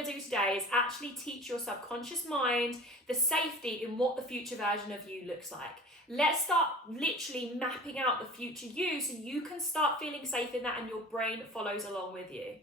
going to do today is actually teach your subconscious mind the safety in what the future version of you looks like. Let's start literally mapping out the future you so you can start feeling safe in that and your brain follows along with you.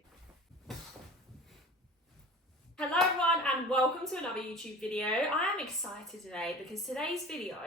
Hello everyone and welcome to another YouTube video. I am excited today because today's video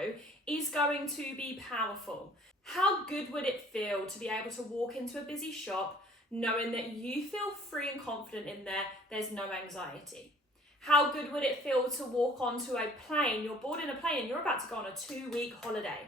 is going to be powerful. How good would it feel to be able to walk into a busy shop knowing that you feel free and confident in there, there's no anxiety? How good would it feel to walk onto a plane, you're boarding a plane and you're about to go on a 2-week holiday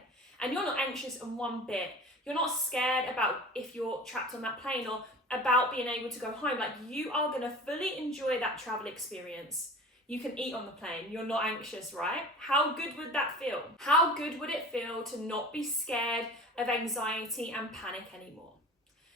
and you're not anxious in one bit. You're not scared about if you're trapped on that plane or about being able to go home. Like, you are going to fully enjoy that travel experience. You can eat on the plane. You're not anxious, right? How good would that feel? How good would it feel to not be scared of anxiety and panic anymore?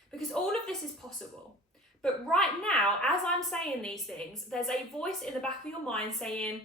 Because all of this is possible. But right now, as I'm saying these things, there's a voice in the back of your mind saying,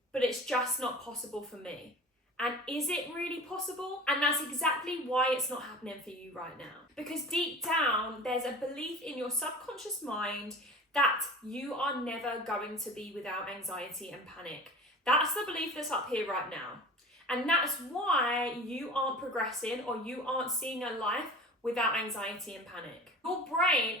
but it's just not possible for me. And is it really possible? And that's exactly why it's not happening for you right now. Because deep down, there's a belief in your subconscious mind that you are never going to be without anxiety and panic. That's the belief that's up here right now. And that's why you aren't progressing or you aren't seeing a life without anxiety and panic. Your brain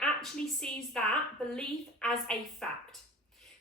actually sees that belief as a fact.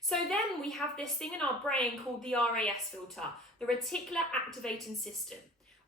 So then we have this thing in our brain called the RAS filter, the reticular activating system.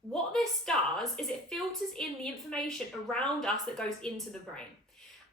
What this does is it filters in the information around us that goes into the brain.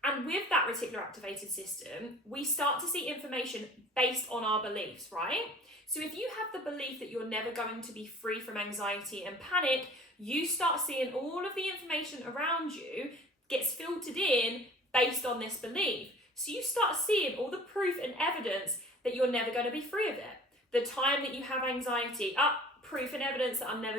And with that reticular activating system, we start to see information based on our beliefs, right? So if you have the belief that you're never going to be free from anxiety and panic, you start seeing all of the information around you gets filtered in based on this belief. So you start seeing all the proof and evidence that you're never going to be free of it. The time that you have anxiety, proof and evidence that I'm never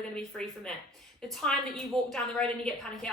going to be free from it. The time that you walk down the road and you get panicky,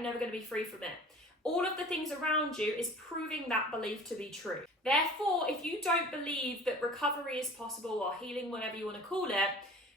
never going to be free from it. All of the things around you is proving that belief to be true. Therefore, if you don't believe that recovery is possible or healing, whatever you want to call it,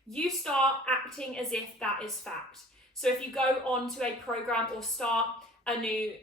you start acting as if that is fact. So if you go on to a program or start a new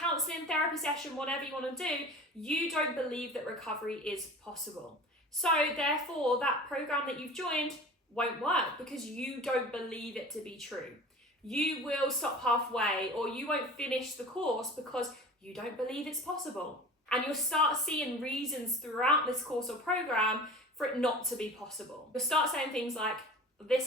counseling, therapy session, whatever you want to do, you don't believe that recovery is possible. So therefore, that program that you've joined won't work because you don't believe it to be true. You will stop halfway or you won't finish the course because you don't believe it's possible. And you'll start seeing reasons throughout this course or program for it not to be possible. You'll start saying things like, this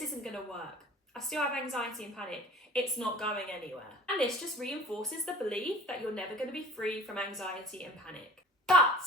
isn't going to work. I still have anxiety and panic. It's not going anywhere. And this just reinforces the belief that you're never going to be free from anxiety and panic. But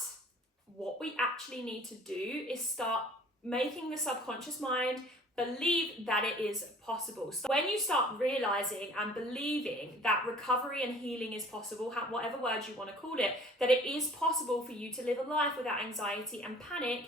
what we actually need to do is start making the subconscious mind believe that it is possible. So when you start realizing and believing that recovery and healing is possible, whatever words you want to call it, that it is possible for you to live a life without anxiety and panic,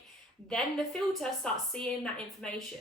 then the filter starts seeing that information.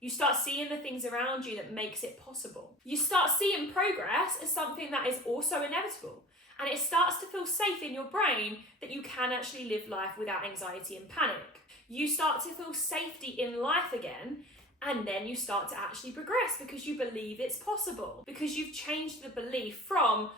You start seeing the things around you that makes it possible. You start seeing progress as something that is also inevitable. And it starts to feel safe in your brain that you can actually live life without anxiety and panic. You start to feel safety in life again, and then you start to actually progress because you believe it's possible. Because you've changed the belief from,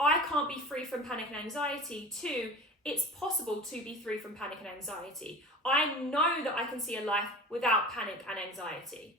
I can't be free from panic and anxiety, to, it's possible to be free from panic and anxiety. I know that I can see a life without panic and anxiety.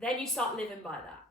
Then you start living by that.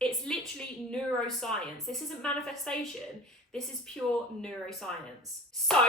It's literally neuroscience. This isn't manifestation. This is pure neuroscience. So,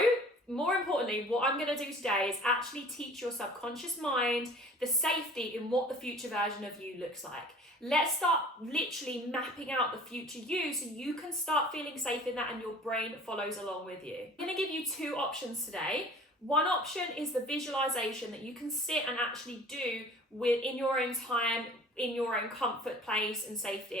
more importantly, what I'm going to do today is actually teach your subconscious mind the safety in what the future version of you looks like. Let's start literally mapping out the future you so you can start feeling safe in that and your brain follows along with you. I'm going to give you 2 options today. One option is the visualization that you can sit and actually do in your own time, in your own comfort place and safety,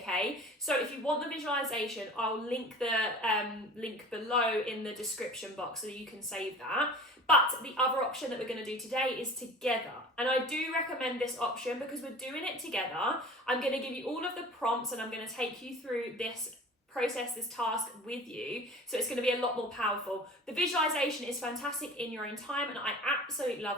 okay? So if you want the visualization, I'll link the link below in the description box so that you can save that. But the other option that we're going to do today is together. And I do recommend this option because we're doing it together. I'm going to give you all of the prompts and I'm going to take you through this process, this task with you. So it's going to be a lot more powerful. The visualization is fantastic in your own time and I absolutely love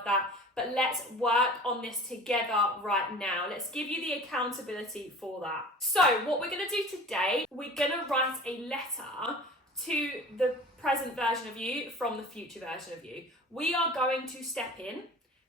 that. But let's work on this together right now. Let's give you the accountability for that. So what we're going to do today, we're going to write a letter to the present version of you from the future version of you. We are going to step in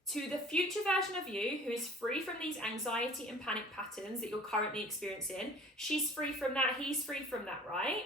to the future version of you who is free from these anxiety and panic patterns that you're currently experiencing. She's free from that, he's free from that, right?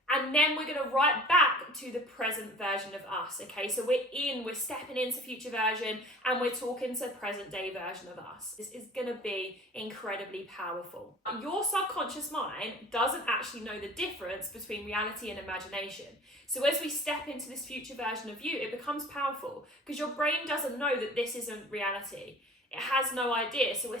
And then we're going to write back to the present version of us, okay? So we're stepping into future version and we're talking to present day version of us. This is going to be incredibly powerful. Your subconscious mind doesn't actually know the difference between reality and imagination. So as we step into this future version of you, it becomes powerful because your brain doesn't know that this isn't reality. It has no idea. So we're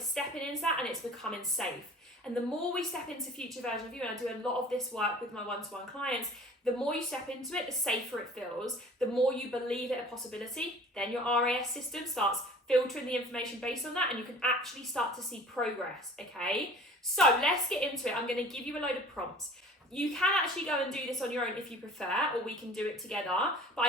stepping into that and it's becoming safe. And the more we step into future version of you, and I do a lot of this work with my one-to-one clients, the more you step into it, the safer it feels, the more you believe it a possibility, then your RAS system starts filtering the information based on that and you can actually start to see progress, okay? So let's get into it. I'm going to give you a load of prompts. You can actually go and do this on your own if you prefer, or we can do it together, but I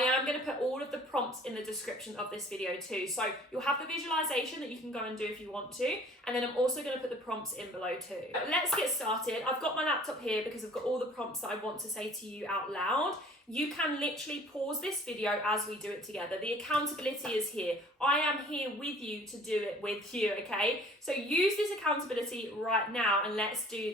am going to put all of the prompts in the description of this video too. So you'll have the visualization that you can go and do if you want to, and then I'm also going to put the prompts in below too. Let's get started. I've got my laptop here because I've got all the prompts that I want to say to you out loud. You can literally pause this video as we do it together. The accountability is here. I am here with you to do it with you, okay? So use this accountability right now and let's do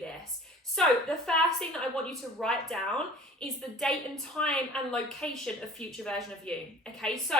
this. So the first thing that I want you to write down is the date and time and location of future version of you, okay? So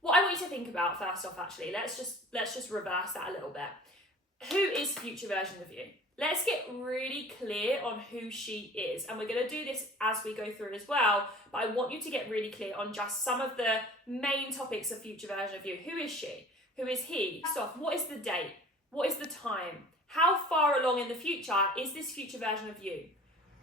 what I want you to think about first off, actually, let's just reverse that a little bit. Who is future version of you? Let's get really clear on who she is. And we're going to do this as we go through as well. But I want you to get really clear on just some of the main topics of future version of you. Who is she? Who is he? First off, what is the date? What is the time? How far along in the future is this future version of you?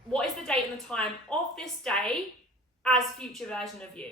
What is the date and the time of this day as future version of you?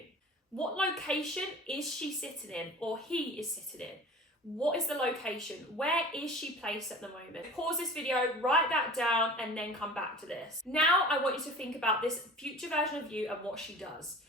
What location is she sitting in or he is sitting in? What is the location? Where is she placed at the moment? Pause this video, write that down, and then come back to this. Now I want you to think about this future version of you and what she does.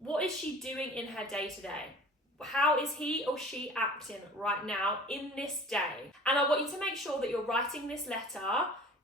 What is she doing in her day to day? How is he or she acting right now in this day? And I want you to make sure that you're writing this letter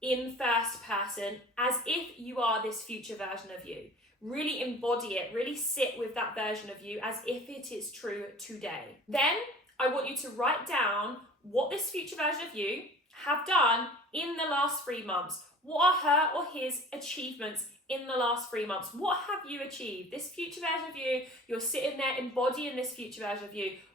in first person as if you are this future version of you. Really embody it, really sit with that version of you as if it is true today. Then I want you to write down what this future version of you have done in the last 3 months. What are her or his achievements in the last 3 months? What have you achieved? This future version of you, you're sitting there embodying this future version of you.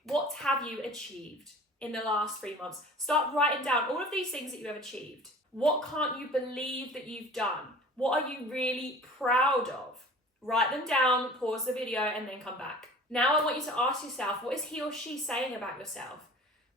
What have you achieved in the last 3 months? Start writing down all of these things that you have achieved. What can't you believe that you've done? What are you really proud of? Write them down, pause the video, and then come back. Now I want you to ask yourself, what is he or she saying about yourself?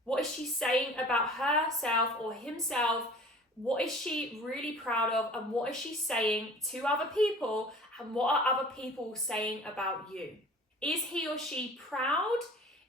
What is she saying about herself or himself? What is she really proud of? And what is she saying to other people? And what are other people saying about you? Is he or she proud?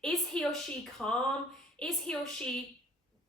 Is he or she calm? Is he or she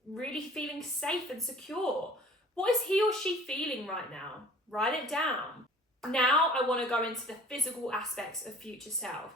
really feeling safe and secure? What is he or she feeling right now? Write it down. Now I want to go into the physical aspects of future self.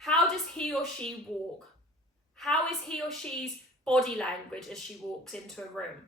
How does he or she walk? How is he or she's body language as she walks into a room?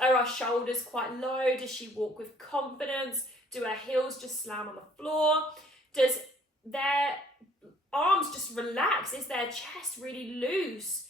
Are her shoulders quite low? Does she walk with confidence? Do her heels just slam on the floor? Does their arms just relax? Is their chest really loose?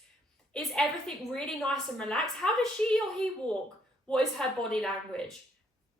Is everything really nice and relaxed? How does she or he walk? What is her body language?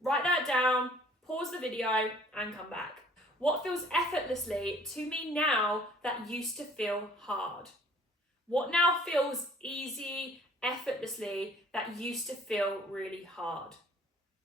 Write that down, pause the video, and come back. What feels effortlessly to me now that used to feel hard? What now feels easy, effortlessly, that used to feel really hard?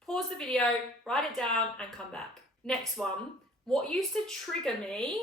Pause the video, write it down, and come back. Next one, what used to trigger me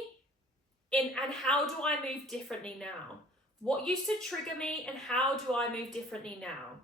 and how do I move differently now? What used to trigger me and how do I move differently now?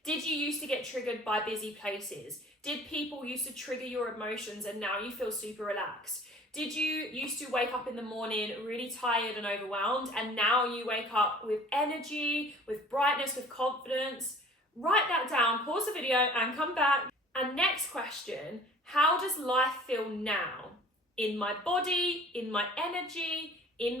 Did you used to get triggered by busy places? Did people used to trigger your emotions and now you feel super relaxed? Did you used to wake up in the morning really tired and overwhelmed and now you wake up with energy, with brightness, with confidence? Write that down, pause the video and come back. And next question, how does life feel now? In my body, in my energy, in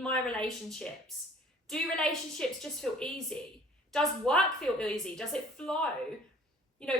my relationships? Do relationships just feel easy? Does work feel easy? Does it flow?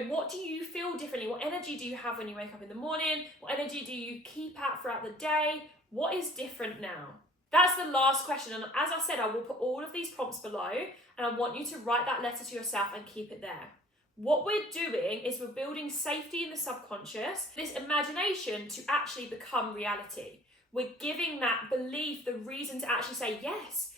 What do you feel differently? What energy do you have when you wake up in the morning? What energy do you keep at throughout the day? What is different now? That's the last question. And as I said, I will put all of these prompts below, and I want you to write that letter to yourself and keep it there. What we're doing is we're building safety in the subconscious, this imagination to actually become reality. We're giving that belief the reason to actually say, yes,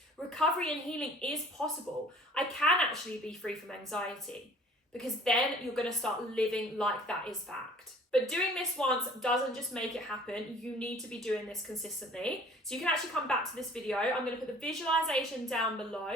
recovery and healing is possible. I can actually be free from anxiety. Because then you're going to start living like that is fact. But doing this once doesn't just make it happen. You need to be doing this consistently. So you can actually come back to this video. I'm going to put the visualization down below,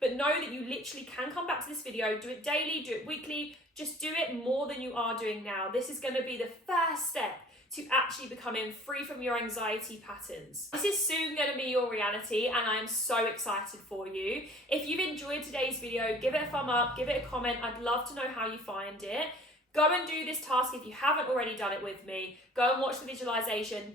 but know that you literally can come back to this video, do it daily, do it weekly, just do it more than you are doing now. This is going to be the first step to actually becoming free from your anxiety patterns. This is soon going to be your reality, and I am so excited for you. If you've enjoyed today's video, give it a thumb up, give it a comment. I'd love to know how you find it. Go and do this task if you haven't already done it with me. Go and watch the visualization.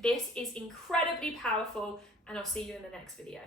This is incredibly powerful, and I'll see you in the next video.